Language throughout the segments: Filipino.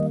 Hello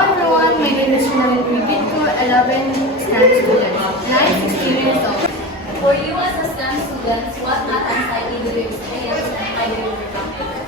everyone, my name is Shannon Grigid to 11 STEM students. Nice experience of. For you as a STEM students, what math anxiety do you experience and how do you overcome it?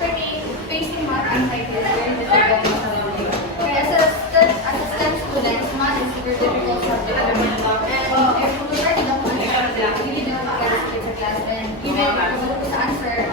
For me, facing math anxiety is very difficult to challenging. As a STEM student, math is a very difficult subject to learn. And if you learn the concept, you really don't get to skip the class. And even if you go to answer,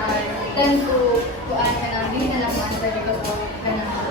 tend to hindi na lang answer because of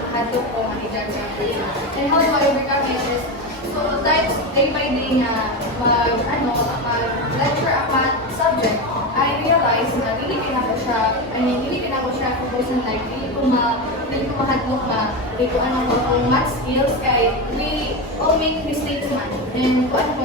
had to po mag-judge ang person. And how do I overcome it is, so times day by day na mag-lecture about subject, I realized na hindi ko siya focus ng life, hindi ko mahadlok hindi ko kung math skills, kaya we all make mistakes man. And kung ano po,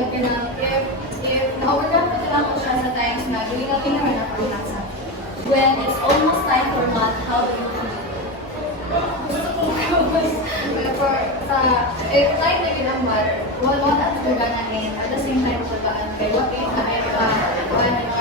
if na-overcome ko lang ko siya sa times na hindi natin naman ako nasa. When it's almost time for math, how do you feel? Like na ginamot, wala at gaganahin. At the same time, pagkaan kay what if na ay mga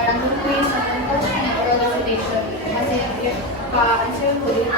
random quiz, random question, or recitation. Kasi if pa-answer ko din.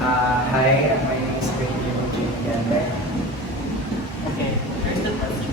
Hi, my name is Benjamin. Okay, here's the question.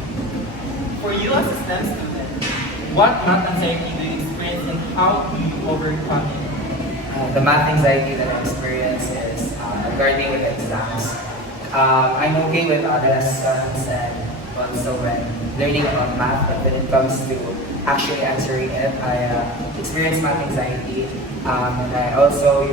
For you as a STEM student, what math anxiety do you experience and how do you overcome it? The math anxiety that I experience is regarding with exams. I'm okay with other lessons and also when learning about math, but when it comes to actually answering it, I experience math anxiety. And I also,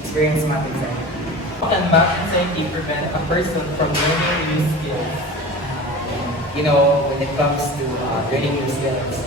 experience math anxiety. How can math anxiety prevent a person from learning new skills? When it comes to learning new skills,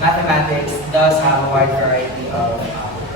mathematics does have a wide variety of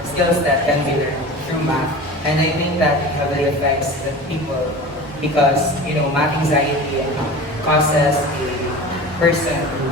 skills that can be learned through math. And I think that it heavily affects the people because, math anxiety causes a person to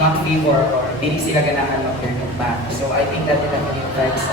not favor or hindi sila ganahan mag-learn of math. So I think that it definitely affects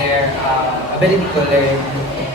their ability to learn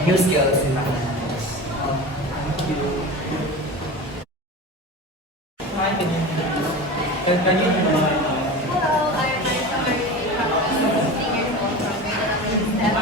new skills in mathematics. Thank you. Hi, can you Hello, I'm Marisa Marie, I'm 16 years old from Grade 11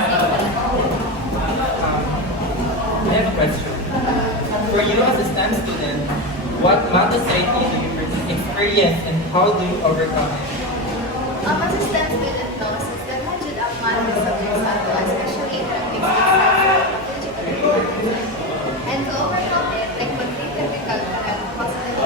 I have a question. For you as a STEM student, what math anxiety do you experience and how do you overcome it? As a STEM student, no, since the budget of math is subjects at all, especially economics and science, and to overcome it, like mag-take typical positive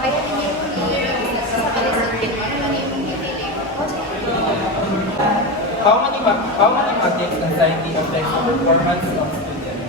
kaya hindi ko nagsasabi sa akin, How many mathematics anxiety affects the performance of students?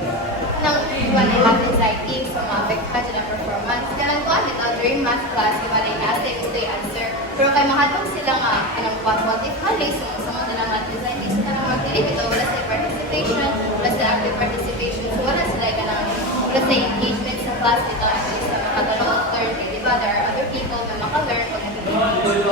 nang iwan ng math anxiety, so ma-affect dyan ang performance. Kaya ko during math class, iba na yung ask, gusto yung answer. Pero kay mahadlong sila nga, what if halay, sumunod na ng math anxiety, so na mag-dilip ito, wala sila participation, wala sila active participation, so wala sila wala sila engagement sa class nito, actually sa makadalawang learn, di ba, there are other people na maka-learn pag nag-engage.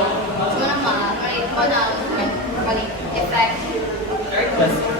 So effect. Third question.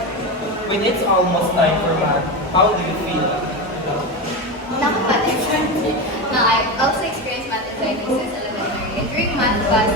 When it's almost time for math, how do you feel? Math anxiety. Now, I also experienced math anxiety since elementary. And during math class,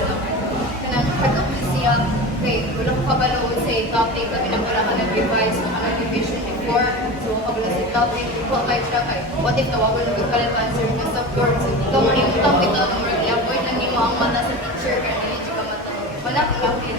kanang pagkakot siya, wala ko kabalo sa topic, kami na wala ka nag-revise, wala ka nag-revision before, so kabalo sa topic, qualified siya kay, what if tawagan ng pagkalat answer ng subject, so ikaw manimutang ito, ng work i-avoid na niyo ang mata sa teacher, kaya hindi siya mata. Wala ko gawin.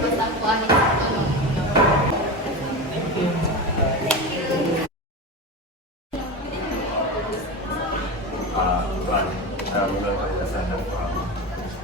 Basta ang kuhanin sa Thank you.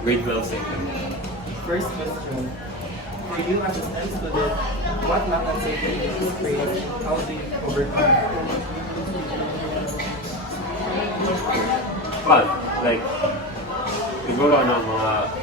Grade 12 second. First question. For you as a STEM student, what math anxiety do you experience and how do you overcome it? Well, like, siguro mga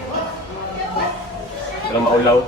maulaw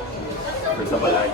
or sa balay.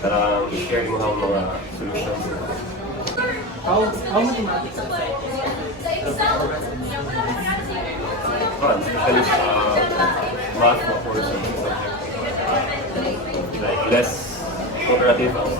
Para i-share mo ang mga solutions. How mathematics anxiety affects the performance of students? Well, especially sa math na course ng subject. Like, less cooperative ang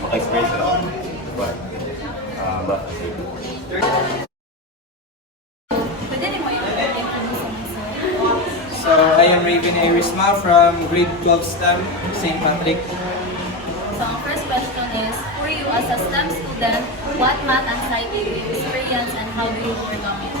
maka-experience sila. But, math. Raven Arisma from grade 12 STEM, St. Patrick. So ang first question is, for you as a STEM student, what math anxiety do you experience and how do you overcome it?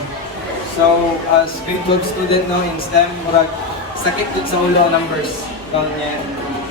So, as grade 12 student no, in STEM, murag sakit dun sa ulo ang numbers. So, niya,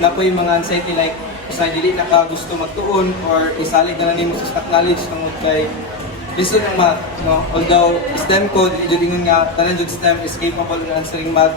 na po yung mga anxiety like, sa dili na ka gusto magtuon or isalig na lang mo sa stock knowledge tungod kay lisod ng math. No? Although, STEM ko, dili nga, tanan jud STEM is capable ng answering math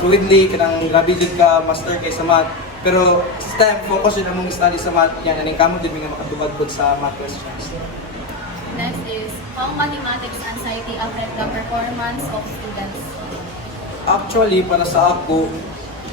fluidly, kanang grabe jud ka master kay sa math. Pero STEM, focus yun among study sa math, yan, aning kamot din nga makatubag po sa math questions. Next is, how mathematics anxiety affect the performance of students? Actually, para sa ako,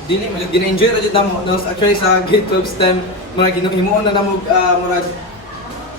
dili mo gina-enjoy ra jud namo. No? Actually sa grade 12 STEM, murag himuon na namo murag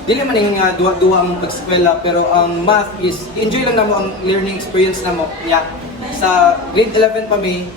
dili man nga duwa-duwa ang pag-eskwela, pero ang math is enjoy lang namo ang learning experience namo. Yeah. Sa grade 11 pa mi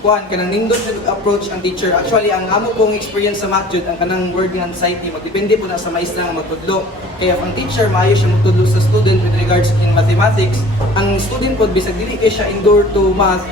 kuan kanang nindot jud approach ang teacher. Actually, ang amo kong experience sa math jud ang kanang word nga anxiety magdepende po na sa maestra nga magtudlo. Kaya ang teacher maayo siya magtudlo sa student with regards in mathematics, ang student pod bisag dili kay siya endure to math,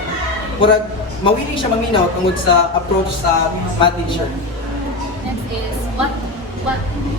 murag mawili siya maminaw tungod sa approach sa math teacher. Next is, what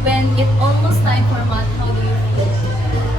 when it almost time for math, how do you feel?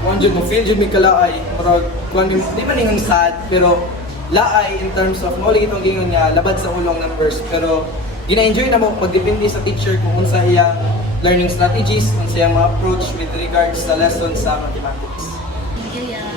Kuan jud mo feel jud mi kalaay, murag kuan di man ningang sad pero laay in terms of mo itong gingon nga labad sa ulong numbers, pero gina-enjoy na mo pagdepende sa teacher kung unsa iyang learning strategies, unsa iyang approach with regards sa lesson sa mathematics. Thank you, Yan.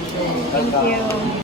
Thank you.